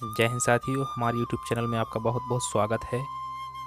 जय हिंद साथियों, हमारे YouTube चैनल में आपका बहुत बहुत स्वागत है।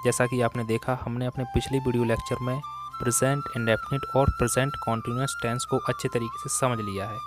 जैसा कि आपने देखा, हमने अपने पिछले वीडियो लेक्चर में प्रेजेंट इंडेफिनिट और प्रेजेंट कॉन्टिन्यूअस टेंस को अच्छे तरीके से समझ लिया है।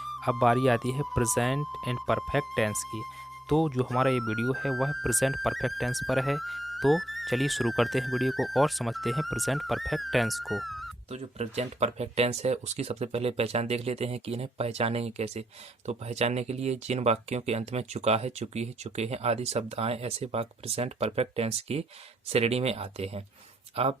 अब बारी आती है प्रेजेंट एंड परफेक्ट टेंस की। तो जो हमारा ये वीडियो है वह प्रेजेंट परफेक्ट टेंस पर है। तो चलिए शुरू करते हैं वीडियो को और समझते हैं प्रेजेंट परफेक्ट टेंस को। तो जो प्रेजेंट परफेक्ट टेंस है उसकी सबसे पहले पहचान देख लेते हैं कि इन्हें पहचानेंगे कैसे। तो पहचानने के लिए जिन वाक्यों के अंत में चुका है, चुकी है, चुके हैं आदि शब्द आए, ऐसे वाक्य प्रेजेंट परफेक्ट टेंस की श्रेणी में आते हैं। अब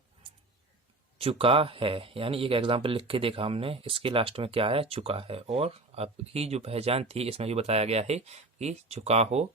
चुका है यानी एक एग्जाम्पल लिख के देखा हमने, इसके लास्ट में क्या आया, चुका है। और आपकी जो पहचान थी इसमें भी बताया गया है कि चुका हो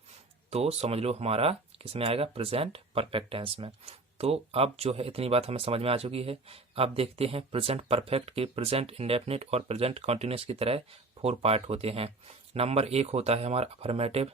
तो समझ लो हमारा किस में आएगा, प्रेजेंट परफेक्ट टेंस में। तो अब जो है इतनी बात हमें समझ में आ चुकी है। अब देखते हैं प्रेजेंट परफेक्ट के प्रेजेंट इंडेफिनिट और प्रेजेंट कंटिन्यूअस की तरह 4 पार्ट होते हैं। नंबर 1 होता है हमारा अफर्मेटिव,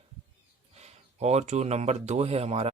और जो नंबर 2 है हमारा,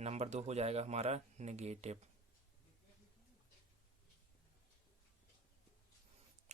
नंबर 2 हो जाएगा हमारा नेगेटिव,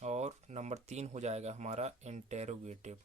और नंबर 3 हो जाएगा हमारा इंटेरोगेटिव,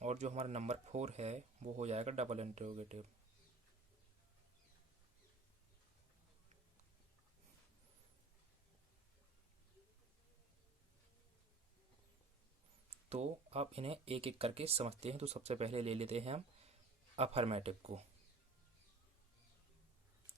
और जो हमारा नंबर 4 है वो हो जाएगा डबल इंटेरोगेटिव। तो अब इन्हें एक एक करके समझते हैं। तो सबसे पहले ले लेते हैं हम अफर्मेटिव को।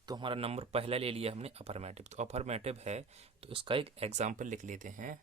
तो हमारा नंबर पहला ले लिया हमने अफर्मेटिव। तो अफर्मेटिव है तो इसका एक एग्जाम्पल लिख लेते हैं।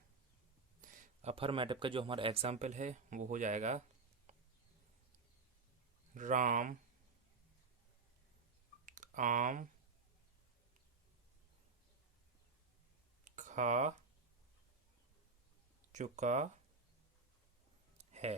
अफर्मेटिव का जो हमारा एग्जाम्पल है वो हो जाएगा राम आम खा चुका है।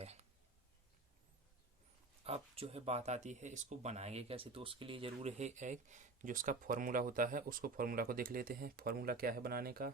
अब जो है बात आती है इसको बनाएंगे कैसे। तो उसके लिए ज़रूरी है एक जो उसका फॉर्मूला होता है, उसको फॉर्मूला को देख लेते हैं। फॉर्मूला क्या है बनाने का।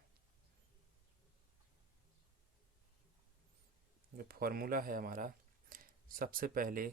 जो फॉर्मूला है हमारा, सबसे पहले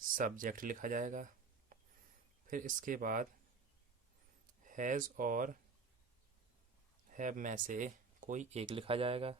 सब्जेक्ट लिखा जाएगा, फिर इसके बाद हैज़ और हैव में से कोई एक लिखा जाएगा।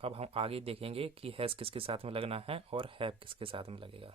अब हम आगे देखेंगे कि हैज़ किसके साथ में लगना है और हैव किसके साथ में लगेगा।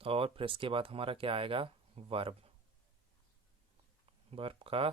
और फिर इसके बाद हमारा क्या आएगा, वर्ब। वर्ब का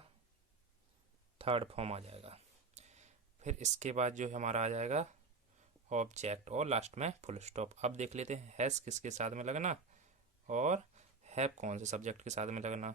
थर्ड फॉर्म आ जाएगा। फिर इसके बाद जो हमारा आ जाएगा ऑब्जेक्ट, और लास्ट में फुल स्टॉप। अब देख लेते हैं हैज़ किसके साथ में लगना और हैव कौन से सब्जेक्ट के साथ में लगना।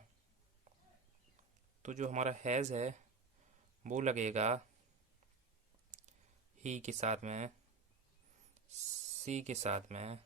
तो जो हमारा हैज़ है वो लगेगा ही के साथ में, सी के साथ में,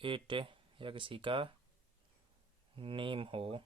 इट या किसी का नेम हो,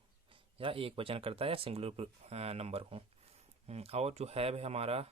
या एक वचन करता है या सिंगुलर नंबर हो। और जो है हमारा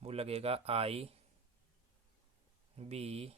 वो लगेगा आई बी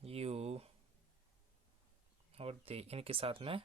यू और दे, इनके साथ में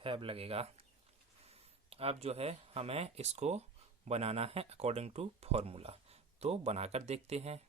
हैव लगेगा। अब जो है हमें इसको बनाना है अकॉर्डिंग टू फॉर्मूला। तो बनाकर देखते हैं।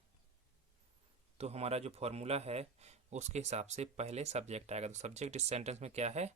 तो हमारा जो फॉर्मूला है उसके हिसाब से पहले सब्जेक्ट आएगा। तो सब्जेक्ट इस सेंटेंस में क्या है,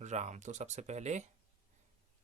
राम। तो सबसे पहले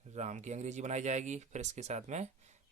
राम की अंग्रेजी बनाई जाएगी, फिर इसके साथ में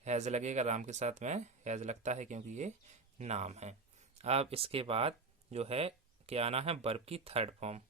हैज़ लगेगा। राम के साथ में हैज़ लगता है क्योंकि ये नाम है। अब इसके बाद जो है क्या आना है, वर्ब की थर्ड फॉर्म।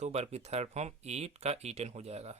तो वर्ब की थर्ड फॉर्म ईट का ईटन हो जाएगा,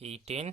ईटेन।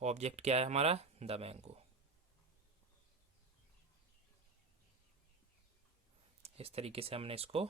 ऑब्जेक्ट क्या है हमारा, द मैंगो। इस तरीके से हमने इसको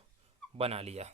बना लिया।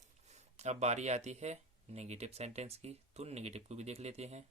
अब बारी आती है नेगेटिव सेंटेंस की। तो नेगेटिव को भी देख लेते हैं।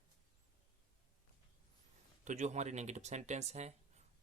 तो जो हमारे नेगेटिव सेंटेंस हैं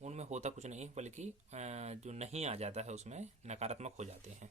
उनमें होता कुछ नहीं, बल्कि जो नहीं आ जाता है उसमें नकारात्मक हो जाते हैं।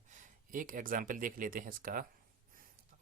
एक एग्जाम्पल देख लेते हैं इसका।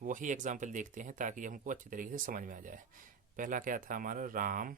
वही एग्जाम्पल देखते हैं ताकि हमको अच्छी तरीके से समझ में आ जाए। पहला क्या था हमारा, राम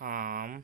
आम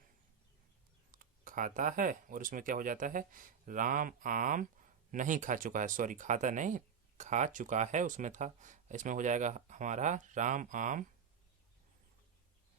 खाता है, और इसमें क्या हो जाता है, राम आम नहीं खा चुका है, सॉरी खाता नहीं खा चुका है उसमें था। इसमें हो जाएगा हमारा राम आम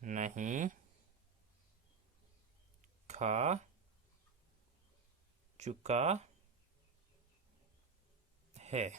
नहीं खा चुका है।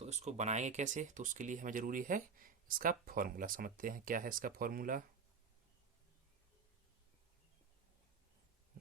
तो इसको बनाएंगे कैसे। तो उसके लिए हमें ज़रूरी है इसका फॉर्मूला। समझते हैं क्या है इसका फॉर्मूला।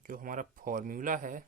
जो हमारा फॉर्मूला है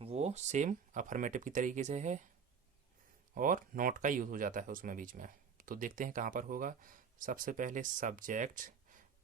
वो सेम अफर्मेटिव की तरीके से है और नॉट का यूज़ हो जाता है उसमें बीच में। तो देखते हैं कहाँ पर होगा। सबसे पहले सब्जेक्ट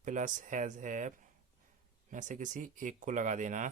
प्लस हैज़ हैव में से किसी एक को लगा देना,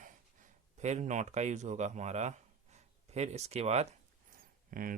फिर नॉट का यूज़ होगा हमारा, फिर इसके बाद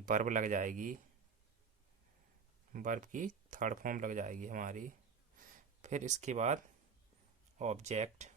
वर्ब लग जाएगी, वर्ब की थर्ड फॉर्म लग जाएगी हमारी, फिर इसके बाद ऑब्जेक्ट,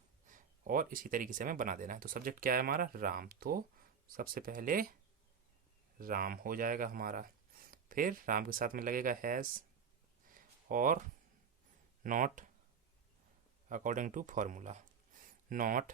और इसी तरीके से हमें बना देना है। तो सब्जेक्ट क्या है हमारा? राम। तो सबसे पहले राम हो जाएगा हमारा, फिर राम के साथ में लगेगा हैज़ और not according to formula. Not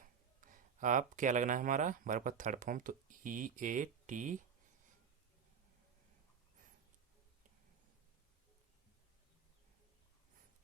अब क्या लगना है हमारा? वर्ब का थर्ड फॉर्म, तो EAT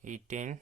ईटेन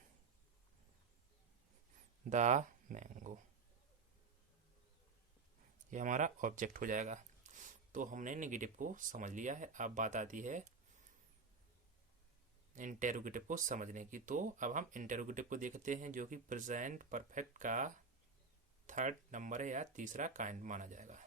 द मैंगो, ये हमारा ऑब्जेक्ट हो जाएगा। तो हमने नेगेटिव को समझ लिया है। अब बात आती है इंटेरोगेटिव को समझने की। तो अब हम इंटेरोगेटिव को देखते हैं, जो कि प्रेजेंट परफेक्ट का थर्ड नंबर है या तीसरा काइंड माना जाएगा।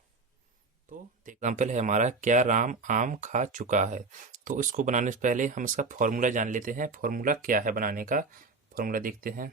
तो एग्जाम्पल है हमारा, क्या राम आम खा चुका है। तो इसको बनाने से पहले हम इसका फॉर्मूला जान लेते हैं। फॉर्मूला क्या है बनाने का, फॉर्मूला देखते हैं।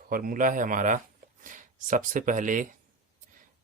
फॉर्मूला है हमारा, सबसे पहले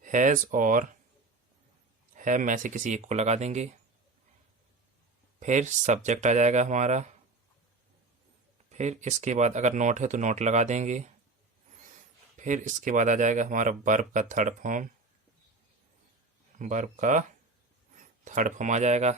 हैज़ और है में से किसी एक को लगा देंगे, फिर सब्जेक्ट आ जाएगा हमारा, फिर इसके बाद अगर नॉट है तो नॉट लगा देंगे, फिर इसके बाद आ जाएगा हमारा वर्ब का थर्ड फॉर्म, वर्ब का थर्ड फॉर्म आ जाएगा,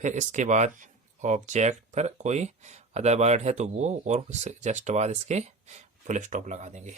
फिर इसके बाद ऑब्जेक्ट पर कोई अदर वर्ड है तो वो, और जस्ट बाद इसके फुल स्टॉप लगा देंगे।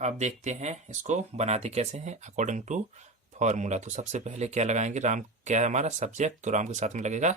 अब देखते हैं इसको बनाते कैसे हैं अकॉर्डिंग टू फॉर्मूला। तो सबसे पहले क्या लगाएंगे? राम क्या है हमारा? सब्जेक्ट, तो राम के साथ में लगेगा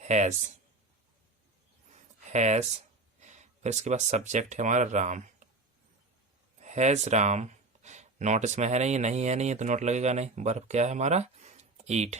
हैज़, हैज़, फिर इसके बाद सब्जेक्ट है हमारा राम, हैज़ राम, नॉट इसमें है नहीं, नहीं है, नहीं है तो नॉट लगेगा नहीं। वर्ब क्या है हमारा? ईट,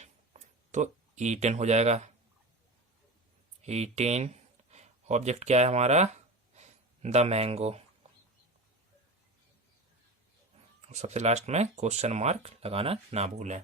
तो ईटन हो जाएगा, ईटेन। ऑब्जेक्ट क्या है हमारा? द मैंगो, सबसे लास्ट में क्वेश्चन मार्क लगाना ना भूलें।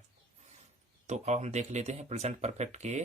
तो अब हम देख लेते हैं प्रेजेंट परफेक्ट के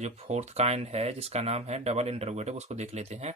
जो फोर्थ काइंड है जिसका नाम है डबल इंटरोगेटिव, उसको देख लेते हैं।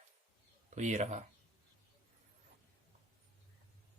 तो ये रहा।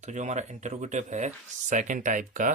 तो जो हमारा इंटरोगेटिव है सेकंड टाइप का,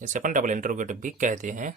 जिसे अपन डबल इंटरोगेटिव भी कहते हैं,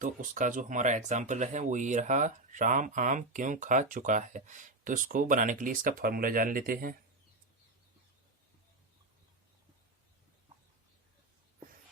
तो उसका जो हमारा एग्जाम्पल है वो ये रहा, राम आम क्यों खा चुका है। तो इसको बनाने के लिए इसका फॉर्मूला जान लेते हैं।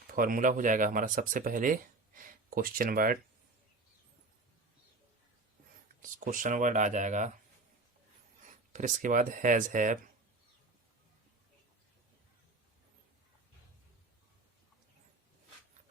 फॉर्मूला हो जाएगा हमारा, सबसे पहले क्वेश्चन वर्ड, क्वेश्चन वर्ड आ जाएगा, फिर इसके बाद हैज़ हैव,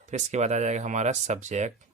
फिर इसके बाद आ जाएगा हमारा सब्जेक्ट,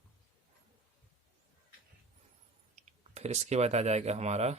फिर इसके बाद आ जाएगा हमारा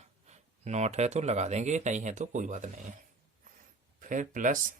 नॉट है तो लगा देंगे, नहीं है तो कोई बात नहीं है, फिर प्लस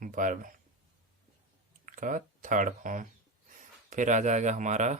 वर्ब का थर्ड फॉर्म, फिर आ जाएगा हमारा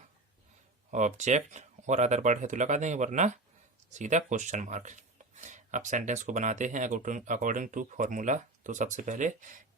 ऑब्जेक्ट, और अदर वर्ड है तो लगा देंगे, वरना सीधा क्वेश्चन मार्क। अब सेंटेंस को बनाते हैं अकॉर्डिंग टू फॉर्मूला। तो सबसे पहले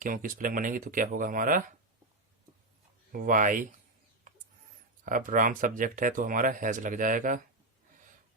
क्यों की स्पेलिंग बनेगी, तो क्या होगा हमारा? वाई। अब राम सब्जेक्ट है तो हमारा हैज़ लग जाएगा,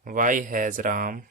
वाई हैज़ राम,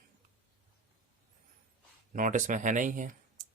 नॉट इसमें है नहीं है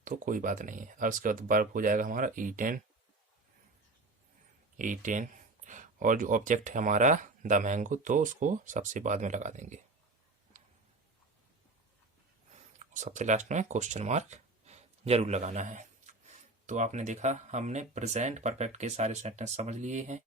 तो कोई बात नहीं है। अब उसके बाद वर्ब हो जाएगा हमारा ईटेन, ईटेन, और जो ऑब्जेक्ट है हमारा द मैंगो, तो उसको सबसे बाद में लगा देंगे, सबसे लास्ट में क्वेश्चन मार्क जरूर लगाना है। तो आपने देखा, हमने प्रेजेंट परफेक्ट के सारे सेंटेंस समझ लिए हैं।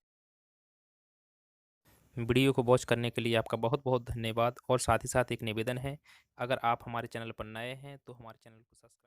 वीडियो को वॉच करने के लिए आपका बहुत बहुत धन्यवाद। और साथ ही साथ एक निवेदन है, अगर आप हमारे चैनल पर नए हैं तो हमारे चैनल को सब्सक्राइब